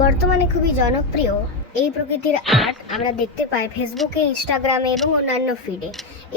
বর্তমানে খুবই জনপ্রিয় এই প্রকৃতির আর্ট আমরা দেখতে পাই ফেসবুকে, ইনস্টাগ্রামে এবং অন্যান্য ফিডে।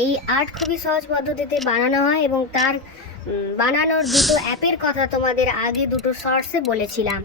এই আর্ট খুবই সহজ পদ্ধতিতে বানানো হয় এবং তার বানানোর দুটো অ্যাপের কথা তোমাদের আগে দুটো শর্টসে বলেছিলাম।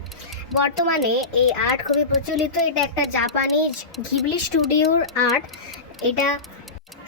বর্তমানে এই আর্ট খুবই প্রচলিত। এটা একটা জাপানিজ ঘিবলি স্টুডিওর আর্ট। এটা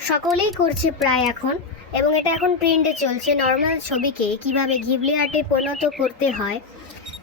সকলেই করছে প্রায় এখন, এবং এটা এখন ট্রেন্ডে চলছে। নর্মাল ছবিকে কিভাবে ঘিবলি আর্টে পরিণত করতে হয়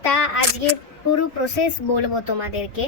তা আজকে পুরো প্রসেস বলবো তোমাদেরকে।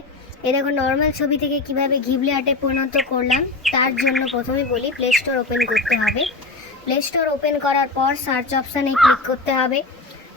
দেখো, নর্মাল ছবি থেকে কিভাবে ঘিবলি আর্টে পরিণত করলাম তার জন্য প্রথমে বলি প্লে স্টোর ওপেন করতে হবে। প্লে স্টোর ওপেন করার পর সার্চ অপশানে ক্লিক করতে হবে।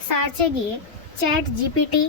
সার্চে গিয়ে চ্যাট জিপিটি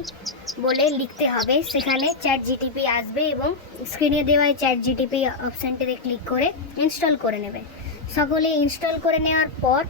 বলে লিখতে হবে, সেখানে চ্যাট জিটিপি আসবে এবং স্ক্রিনে দেওয়া চ্যাট জিটিপি অপশানটিতে ক্লিক করে ইনস্টল করে নেবে। সকলে ইনস্টল করে নেওয়ার পর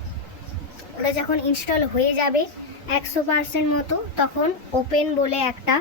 ওটা যখন ইনস্টল হয়ে যাবে 100% মতো, তখন ওপেন বলে একটা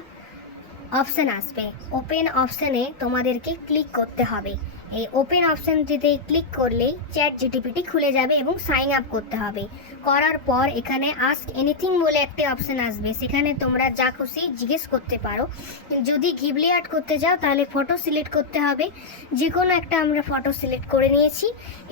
অপশান আসবে। ওপেন অপশানে তোমাদেরকে ক্লিক করতে হবে। এই ওপেন অপশানটিতে ক্লিক করলেই চ্যাট জিটিপিটি খুলে যাবে এবং সাইন আপ করতে হবে। করার পর এখানে আস্ক এনিথিং বলে একটি অপশান আসবে, সেখানে তোমরা যা খুশি জিজ্ঞেস করতে পারো। যদি ঘিবলি আর্ট করতে যাও তাহলে ফটো সিলেক্ট করতে হবে। যে কোনো একটা আমরা ফটো সিলেক্ট করে নিয়েছি।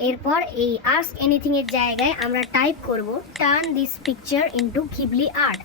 এরপর এই আস্ক এনিথিংয়ের জায়গায় আমরা টাইপ করব turn this picture into Ghibli art.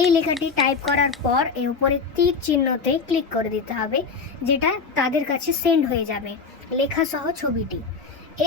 এই লেখাটি টাইপ করার পর এর উপরে তীর চিহ্নতে ক্লিক করে দিতে হবে, যেটা তাদের কাছে সেন্ড হয়ে যাবে লেখা সহ ছবিটি।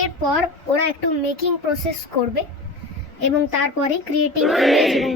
এরপর ওরা একটু মেকিং প্রসেস করবে এবং তারপরে ক্রিয়েটিং ইমেজ এবং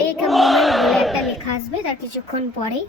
টেক আ মোমেন্ট বলে একটা লেখা আসবে। তার কিছুক্ষণ পরেই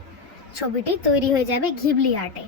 ছবিটি তৈরি হয়ে যাবে ঘিবলি আর্টে।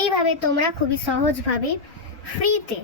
এইভাবে তোমরা খুবই সহজভাবে ফ্রিতে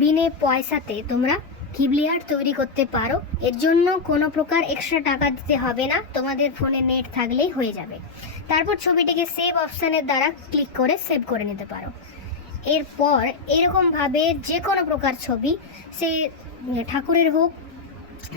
বিনে পয়সাতে তোমরা ঘিবলি আর্ট তৈরি করতে পারো। এর জন্য কোনো প্রকার এক্সট্রা টাকা দিতে হবে না, তোমাদের ফোনে নেট থাকলেই হয়ে যাবে। তারপর ছবিটিকে সেভ অপশানের দ্বারা ক্লিক করে সেভ করে নিতে পারো। এরপর এরকমভাবে যে কোনো প্রকার ছবি, সে ঠাকুরের হোক,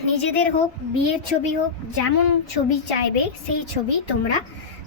নিজেদের হোক, বিয়ের ছবি হোক, যেমন ছবি চাইবে সেই ছবি তোমরা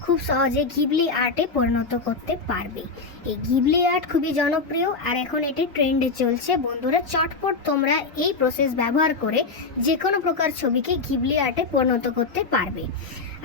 খুব সহজে ঘিবলি আর্টে পরিণত করতে পারবে। এই ঘিবলি আর্ট খুবই জনপ্রিয় আর এখন এটি ট্রেন্ডে চলছে। বন্ধুরা, চটপট তোমরা এই প্রসেস ব্যবহার করে যে কোনো প্রকার ছবিকে ঘিবলি আর্টে পরিণত করতে পারবে।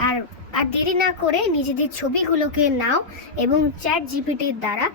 আর দেরি না করে নিজেদের ছবিগুলোকে নাও এবং চ্যাট জিপিটির দ্বারা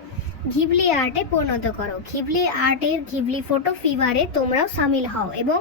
ঘিবলি আর্টে পরিণত করো। ঘিবলি আর্টের ঘিবলি ফটো ফিভারে তোমরাও সামিল হও এবং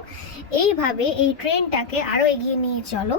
এইভাবে এই ট্রেন্ডটাকে আরও এগিয়ে নিয়ে চলো।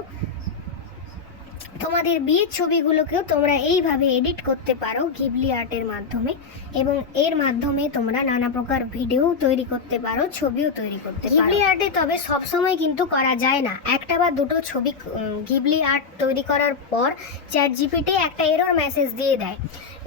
তোমাদের বিয়ের ছবিগুলোকেও তোমরা এইভাবে এডিট করতে পারো ঘিবলি আর্টের মাধ্যমে, এবং এর মাধ্যমে তোমরা নানা প্রকার ভিডিও তৈরি করতে পারো, ছবিও তৈরি করতে পারো ঘিবলি আর্টে। তবে সবসময় কিন্তু করা যায় না। একটা বা দুটো ছবি ঘিবলি আর্ট তৈরি করার পর চ্যাট জিপিটি একটা এরর মেসেজ দিয়ে দেয়।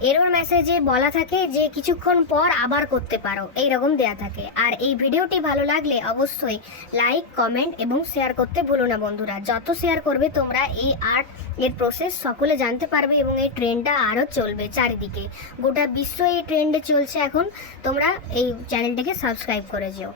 এরর মেসেজে বলা থাকে যে কিছুক্ষণ পর আবার করতে পারো, এইরকম দেয়া থাকে। আর এই ভিডিওটি ভালো লাগলে অবশ্যই লাইক, কমেন্ট এবং শেয়ার করতে ভুলো না বন্ধুরা। যত শেয়ার করবে তোমরা এই আর্ট এর প্রসেস সকলে জানতে পারবে এবং এই ট্রেন্ডটা আরও চলবে চারিদিকে। গোটা বিশ্ব এই ট্রেন্ডে চলছে এখন। তোমরা এই চ্যানেলটিকে সাবস্ক্রাইব করে যেও।